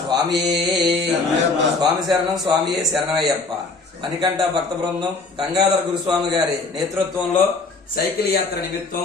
స్వామి శరణం స్వామియే శరణమయ్యప్ప. మణికంఠ భక్త బృందం గంగాధర గురుస్వామి గారి నేతృత్వంలో సైకిల్ యాత్ర నిమిత్తం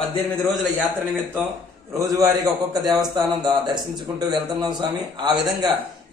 18 రోజుల యాత్ర నిమిత్తం రోజువారీగా ఒక్కొక్క దేవస్థానం దర్శించుకుంటూ వెళ్తున్నాం స్వామి. ఆ విధంగా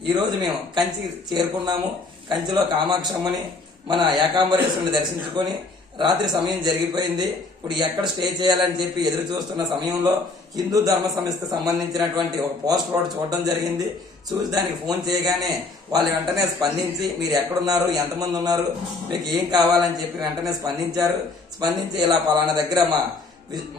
ఈ రోజు మేము కంచి చేరుకున్నాము. కంచిలో కామాక్షమ్మని మన ఏకాంబరేశ్వరుని దర్శించుకొని రాత్రి సమయం జరిగిపోయింది. ఇప్పుడు ఎక్కడ స్టే చేయాలని చెప్పి ఎదురు చూస్తున్న సమయంలో హిందూ ధర్మ సంస్థకు సంబంధించినటువంటి ఒక పోస్టర్ ఒకటి చూడడం జరిగింది. చూసి దానికి ఫోన్ చేయగానే వాళ్ళు వెంటనే స్పందించి మీరు ఎక్కడున్నారు, ఎంతమంది ఉన్నారు, మీకు ఏం కావాలని చెప్పి వెంటనే స్పందించి ఇలా పలానా దగ్గర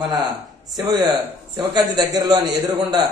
మన శివకంచి దగ్గరలోని ఎదురుగుండా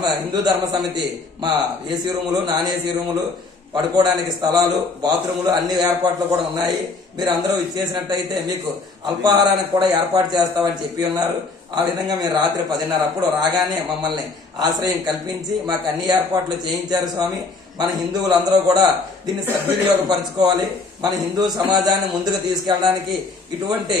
హిందూ ధర్మ సమితి మా ఏసీ రూములు, నాన్ ఏసీ రూములు, పడుకోవడానికి స్థలాలు, బాత్రూములు అన్ని ఏర్పాట్లు కూడా ఉన్నాయి. మీరు అందరూ ఇచ్చేసినట్టయితే మీకు అల్పాహారానికి కూడా ఏర్పాటు చేస్తామని చెప్పి ఉన్నారు. ఆ విధంగా మీరు రాత్రి 10:30 అప్పుడు రాగానే మమ్మల్ని ఆశ్రయం కల్పించి మాకు అన్ని ఏర్పాట్లు చేయించారు స్వామి. మన హిందువులందరూ కూడా దీన్ని సద్వినియోగపరచుకోవాలి. మన హిందూ సమాజాన్ని ముందుకు తీసుకెళ్ళడానికి ఇటువంటి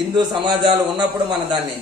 హిందూ సమాజాలు ఉన్నప్పుడు మనం దాన్ని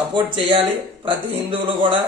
సపోర్ట్ చేయాలి. ప్రతి హిందువులు కూడా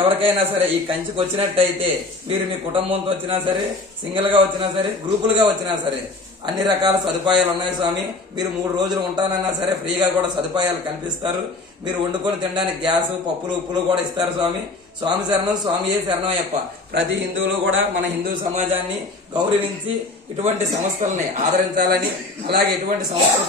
ఎవరికైనా సరే ఈ కంచికి వచ్చినట్టయితే మీరు మీ కుటుంబంతో వచ్చినా సరే, సింగిల్ గా వచ్చినా సరే, గ్రూపులుగా వచ్చినా సరే అన్ని రకాల సదుపాయాలు ఉన్నాయి స్వామి. మీరు 3 రోజులు ఉంటానన్నా సరే ఫ్రీగా కూడా సదుపాయాలు కల్పిస్తారు. మీరు వండుకొని తినడానికి గ్యాస్, పప్పులు, ఉప్పులు కూడా ఇస్తారు స్వామి. స్వామి శరణం స్వామియే శరణమయ్యప్ప. ప్రతి హిందువులు కూడా మన హిందూ సమాజాన్ని గౌరవించి ఇటువంటి సంస్థలని ఆదరించాలని, అలాగే ఇటువంటి సంస్థల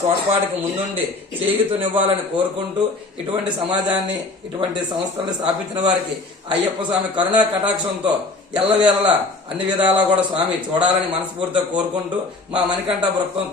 తోడ్పాటుకు ముందుండి చేయూతనివ్వాలని కోరుకుంటూ ఇటువంటి సమాజాన్ని, ఇటువంటి సంస్థలను స్థాపించిన వారికి అయ్యప్ప స్వామి కరుణా కటాక్షంతో ఎల్లవేళలా అన్ని విధాలా కూడా స్వామి చూడాలని మనస్ఫూర్తిగా కోరుకుంటూ మా మణికంఠ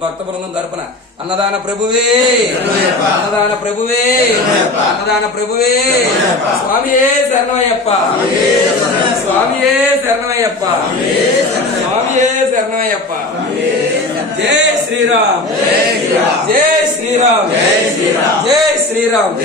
భక్త బృందం తరపున అన్నదాన ప్రభువే, అన్నదాన ప్రభువే, అన్నదాన ప్రభువే, స్వామియే శరణమయ్యప్ప, స్వామియే శరణమయ్యప్ప, స్వామియే శరణమయ్యప్ప. జై శ్రీరామ్, జై శ్రీరామ్, జై శ్రీరామ్.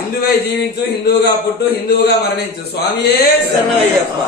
హిందువై జీవించు, హిందువుగా పుట్టు, హిందువుగా మరణించు. స్వామియే శరణమయ్యప్ప.